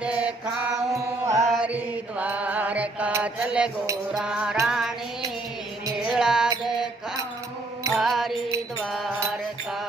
देखाऊं हरिद्वार का चल गोरा रानी मेला देखाऊं हरिद्वार का।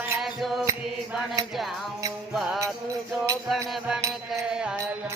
मैं जोगी बन जाऊंगा तू जोगन बन के आया।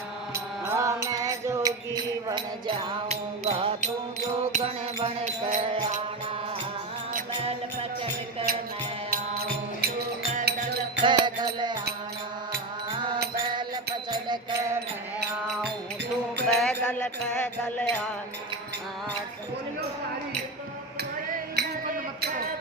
मैं जोगी बन जाऊंगा तू जोगन बन के आना। बैल पे चढ़ के मैं आऊं तू पैदल आना। बैल पे चढ़ के मैं आऊं तू पैदल पैदल आना।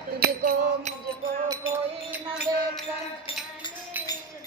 तुझको मुझको कोई न देखा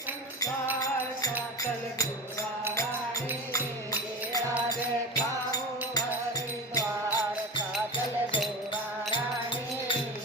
संसार का चल गोरा रानी मेला देखाऊं हरिद्वार का चल गोरा रानी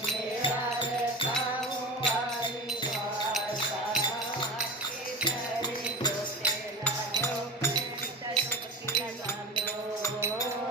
मेला देखाऊं हरिद्वार का। हरी गोते लालो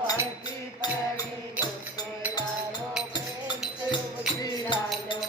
हरी पैरी गोते लालो लालो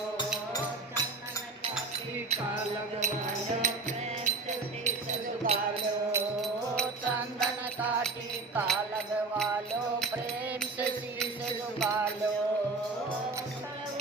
चंदन का टीका लगवा लो प्रेम से शीश झुका लो।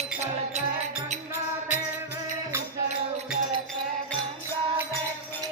उछल के गंगा बहवे उछल उछल के गंगा बहवे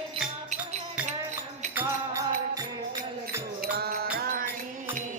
संसार के चल गोरा रानी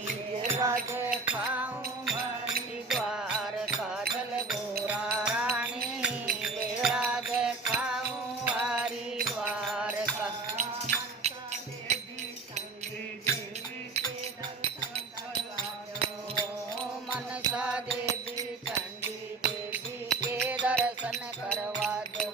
मेला देखाऊं हरिद्वार का चल गोरा रानी मेला देखाऊं हरिद्वार का। मनसा देवी चंडी देवी के दर्शन करवा दो।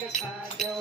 दिखा दो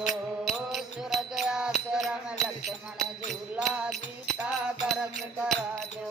स्वर्ग आश्रम लक्ष्मण झूला गीता दर्शन करा दो।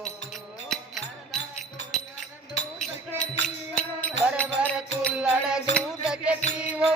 भर भर कुल्हड़ दूध के पीवो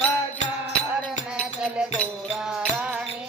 बाजार में चल गोरा रानी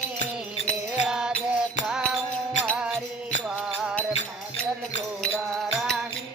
मेला देखाऊं हरिद्वार में चल गोरा रानी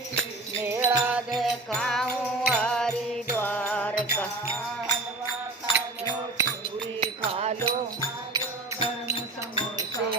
मेला देखाऊं हरिद्वार का। हलवा खा लो पूरी खा लो समोसे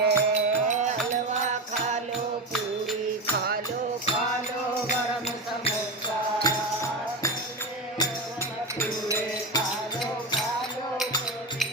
हलवा खा लो पूरी खा लो गरम समोसा पूरे खा लो पूरी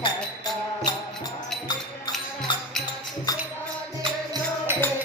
खट्टा।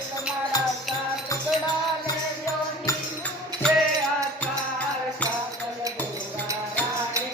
तुम्हारा सा टुकड़ा ले लो नींबू के अचार का चल गोरा रानी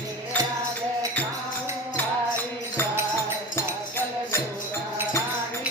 मेला देखाऊं हरिद्वार का चल गोरा रानी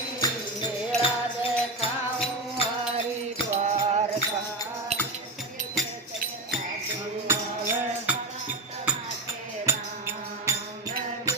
मेला देखाऊं हरिद्वार का।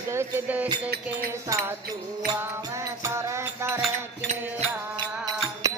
देश देश के साधु आवे तरह तरह के रंग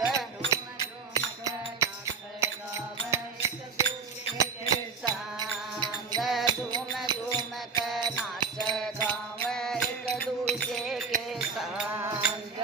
संग झूम झूम के नाच गावे एक दूसरे के संग।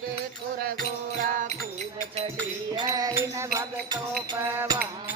देखुर गोरा खूब चढ़ी है इन भगतों पर वांग।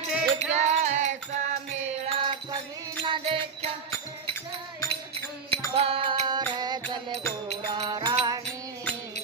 देखा ऐसा मेला कभी न देखा बार चल गोरा रानी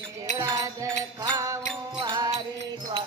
मेला देखाऊं हरिद्वार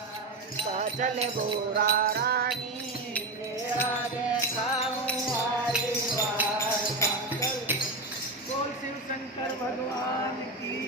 का चल गोरा रानी मेला देखाऊं हरिद्वार का। बोल शिव शंकर भगवान की।